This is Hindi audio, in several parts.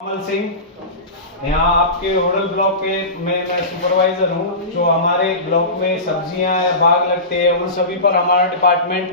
कमल सिंह यहाँ आपके होडल ब्लॉक के में मैं सुपरवाइजर हूँ। जो हमारे ब्लॉक में सब्जियां या बाग लगते हैं उन सभी पर हमारा डिपार्टमेंट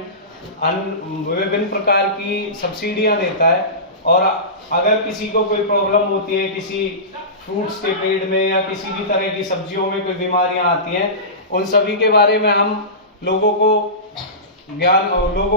विभिन्न प्रकार की सब्सिडियां देता है। और अगर किसी को कोई प्रॉब्लम होती है, किसी फ्रूट्स के पेड़ में या किसी भी तरह की सब्जियों में कोई बीमारियां आती हैं, उन सभी के बारे में हम लोगों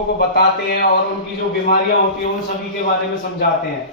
को बताते हैं और उनकी जो बीमारियां होती हैं उन सभी के बारे में समझाते हैं।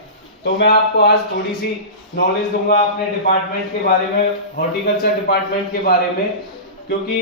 तो मैं आपको आज थोड़ी सी नॉलेज दूंगा अपने डिपार्टमेंट के बारे में, हॉर्टिकल्चर डिपार्टमेंट के बारे में, क्योंकि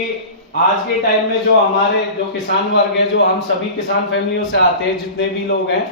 आज के टाइम में जो हमारे जो किसान वर्ग है, जो हम सभी किसान फैमिलियों से आते हैं, जितने भी लोग हैं,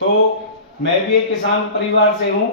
तो मैं भी एक किसान परिवार से हूँ,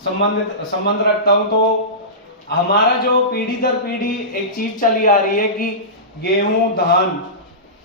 संबंध रखता हूँ। तो हमारा जो पीढ़ी दर पीढ़ी एक चीज चली आ रही है कि गेहूं, धान,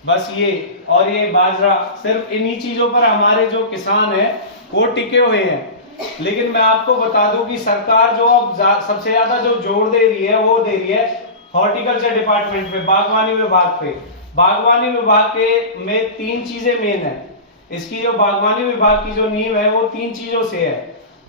बस ये और ये बाजरा, सिर्फ इन्हीं चीजों पर हमारे जो किसान हैं वो टिके हुए हैं। लेकिन मैं आपको बता दूं कि सरकार जो अब सबसे ज्यादा जो जोर दे रही है वो दे रही है हॉर्टिकल्चर डिपार्टमेंट पे, बागवानी विभाग पे। बागवानी विभाग के में तीन चीजें मेन है। इसकी जो बागवानी विभाग की जो नींव है वो तीन चीजों से है,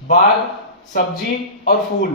बाग, सब्जी और फूल।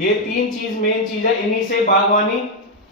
ये तीन चीज मेन चीज है, इन्हीं से बागवानी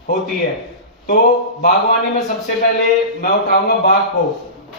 होती है। तो बागवानी में सबसे पहले मैं उठाऊंगा बाग को।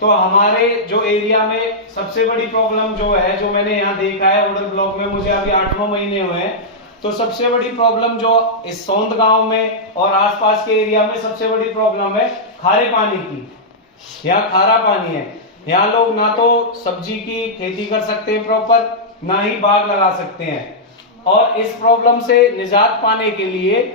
तो हमारे जो एरिया में सबसे बड़ी प्रॉब्लम जो है, जो मैंने यहाँ देखा है होडल ब्लॉक में, मुझे अभी 8-9 महीने हुए हैं, तो सबसे बड़ी प्रॉब्लम जो इस सौंद गांव में और आसपास के एरिया में सबसे बड़ी प्रॉब्लम है खारे पानी की। यहाँ खारा पानी है। यहाँ लोग ना तो सब्जी की खेती कर सकते हैं प्रॉपर, ना ही बाग लगा सकते हैं। और इस प्रॉब्लम से निजात पाने के लिए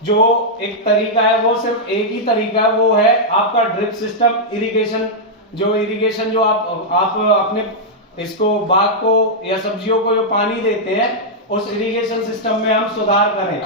जो एक तरीका है, वो सिर्फ एक ही तरीका है, वो है आपका ड्रिप सिस्टम इरिगेशन। जो इरिगेशन जो आप अपने इसको बाग को या सब्जियों को जो पानी देते हैं, उस इरिगेशन सिस्टम में हम सुधार करें।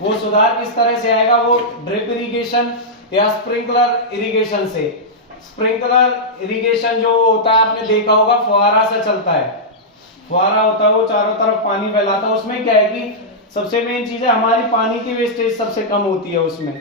वो सुधार किस तरह से आएगा? वो ड्रिप इरिगेशन या स्प्रिंकलर इरिगेशन से। स्प्रिंकलर इरिगेशन जो होता है, आपने देखा होगा, फुहारा से चलता है। फुहारा होता है, वो चारों तरफ पानी फैलाता है। उसमें क्या है कि सबसे मेन चीज है, हमारी पानी की वेस्टेज सबसे कम होती है उसमें।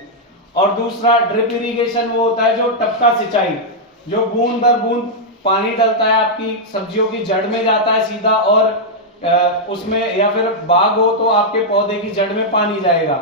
और दूसरा ड्रिप इरिगेशन वो होता है जो टपका सिंचाई, जो बूंद दर बूंद पानी डलता है, आपकी सब्जियों की जड़ में जाता है सीधा, और उसमें या फिर बाग हो तो आपके पौधे की जड़ में पानी जाएगा।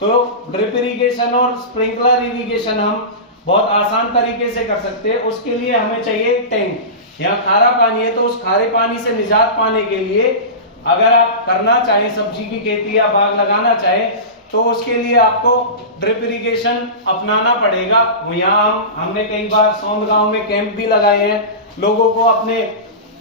तो ड्रिप इरिगेशन और स्प्रिंकलर इरिगेशन हम बहुत आसान तरीके से कर सकते हैं। उसके लिए हमें चाहिए टैंक। यहाँ खारा पानी है, तो उस खारे पानी से निजात पाने के लिए अगर आप करना चाहें सब्जी की खेती या बाग लगाना चाहें, तो उसके लिए आपको ड्रिप इरिगेशन अपनाना पड़ेगा। यहाँ हमने कई बार सौंद गांव में कैंप भी लगाए हैं, लोगों को अपने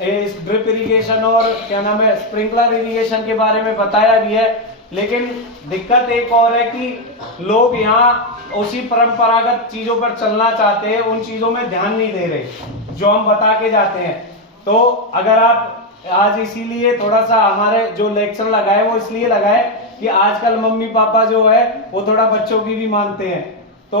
इस ड्रिप इरिगेशन और क्या नाम है स्प्रिंकलर इरिगेशन के बारे में बताया भी है। लेकिन दिक्कत एक और है कि लोग यहाँ उसी परंपरागत चीजों पर चलना चाहते हैं, उन चीजों में ध्यान नहीं दे रहे जो हम बता के जाते हैं। तो अगर आप आज इसीलिए थोड़ा सा हमारे जो लेक्चर लगाए वो इसलिए लगाए कि आजकल मम्मी पापा जो है वो थोड़ा बच्चों की भी मानते हैं। तो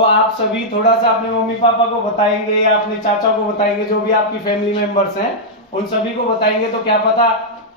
आप सभी थोड़ा सा अपने मम्मी पापा को बताएंगे या अपने चाचा को बताएंगे, जो भी आपकी फैमिली मेंबर्स हैं उन सभी को बताएंगे, तो क्या पता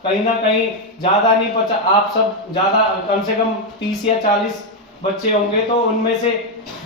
कहीं ना कहीं ज्यादा नहीं, आप सब ज्यादा कम से कम 30 या 40 बच्चे होंगे, तो उनमें से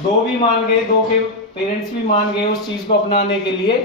2 भी मान गए, 2 के पेरेंट्स भी मान गए उस चीज को अपनाने के लिए,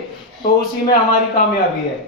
तो उसी में हमारी कामयाबी है।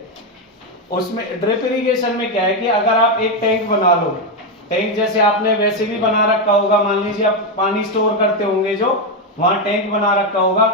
उसमें ड्रिप इरिगेशन में क्या है कि अगर आप एक टैंक बना लो, टैंक जैसे आपने वैसे भी बना रखा होगा, मान लीजिए आप पानी स्टोर करते होंगे, जो वहां टैंक बना रखा होगा,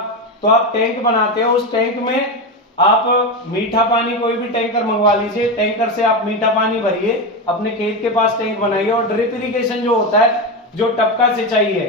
तो आप टैंक बनाते हो, उस टैंक में आप मीठा पानी कोई भी टैंकर मंगवा लीजिए, टैंकर से आप मीठा पानी भरिए, अपने खेत के पास टैंक बनाइए। और ड्रिप इरिगेशन जो होता है, जो टपका सिंचाई है,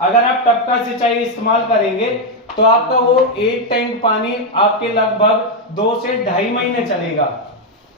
अगर आप टपका सिंचाई इस्तेमाल करेंगे तो आपका वो एक टैंक पानी आपके लगभग 2 से 2.5 महीने चलेगा।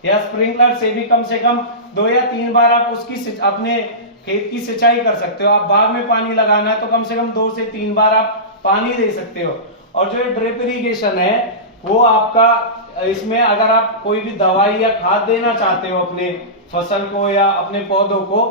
या स्प्रिंकलर से भी कम से कम 2 या 3 बार आप उसकी अपने खेत की सिंचाई कर सकते हो। आप बाग में पानी लगाना है तो कम से कम 2 से 3 बार आप पानी दे सकते हो। और जो ड्रिप इरिगेशन है वो आपका, इसमें अगर आप कोई भी दवाई या खाद देना चाहते हो अपने फसल को या अपने पौधों को,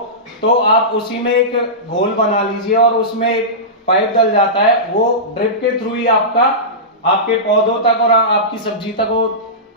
तो आप उसी में एक घोल बना लीजिए और उसमें एक पाइप डल जाता है, वो ड्रिप के थ्रू ही आपके पौधों तक और आपकी सब्जी तक वो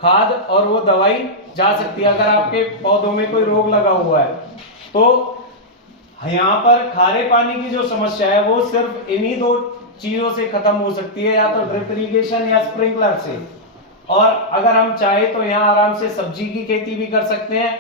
खाद और वो दवाई जा सकती है, अगर आपके पौधों में कोई रोग लगा हुआ है। तो यहाँ पर खारे पानी की जो समस्या है वो सिर्फ इन्हीं 2 चीजों से खत्म हो सकती है, या तो ड्रिप इरिगेशन या स्प्रिंकलर से। और अगर हम चाहे तो यहाँ आराम से सब्जी की खेती भी कर सकते हैं,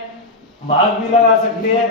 भाग भी लगा सकते हैं।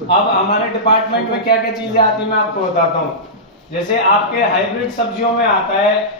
अब हमारे डिपार्टमेंट में क्या क्या चीजें आती है मैं आपको बताता हूँ। जैसे आपके हाइब्रिड सब्जियों में आता है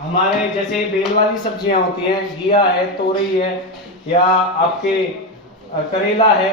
हमारे, जैसे बेल वाली सब्जियां होती हैं, घिया है, तोरई है, या आपके करेला है।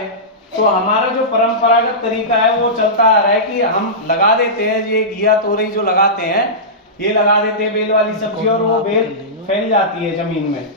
तो हमारा जो परंपरागत तरीका है वो चलता आ रहा है कि हम लगा देते हैं, ये घिया तोरई जो लगाते हैं, ये लगा देते हैं बेल वाली सब्जी, और वो बेल फैल जाती है जमीन में।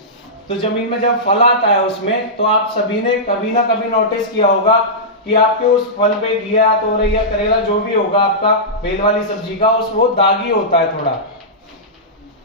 तो जमीन में जब फल आता है उसमें, तो आप सभी ने कभी ना कभी नोटिस किया होगा कि आपके उस फल पे घिया तोरई या करेला जो भी होगा आपका बेल वाली सब्जी का, उस वो दागी होता है,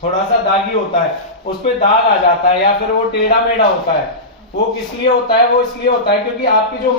थोड़ा सा दागी होता है, उस पे दाग आ जाता है, या फिर वो टेढ़ा मेढ़ा होता है। वो किस लिए होता है? वो इसलिए होता है क्योंकि आपकी जो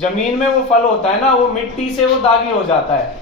जमीन में वो फल होता है ना, वो मिट्टी से वो दागी हो जाता है।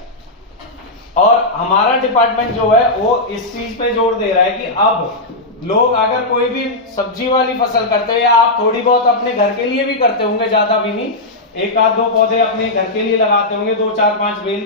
और हमारा डिपार्टमेंट जो है वो इस चीज पे जोर दे रहा है कि अब लोग अगर कोई भी सब्जी वाली फसल करते हैं, या आप थोड़ी बहुत अपने घर के लिए भी करते होंगे, ज्यादा भी नहीं, एक आध दो पौधे अपने घर के लिए लगाते होंगे, 2 4 5 बेल,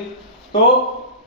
तो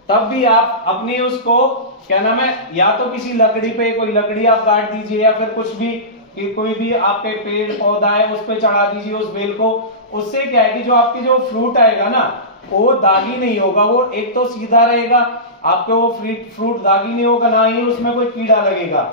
तब भी आप अपनी उसको क्या नाम है, या तो किसी लकड़ी पे कोई लकड़ी आप काट दीजिए, या फिर कुछ भी कि कोई भी आपके पेड़ पौधा है उस पे चढ़ा दीजिए उस बेल को। उससे क्या है कि जो आपकी जो फ्रूट आएगा ना, वो दागी नहीं होगा, वो एक तो सीधा रहेगा, आपके वो फ्रूट दागी नहीं होगा, ना ही उसमें कोई कीड़ा लगेगा।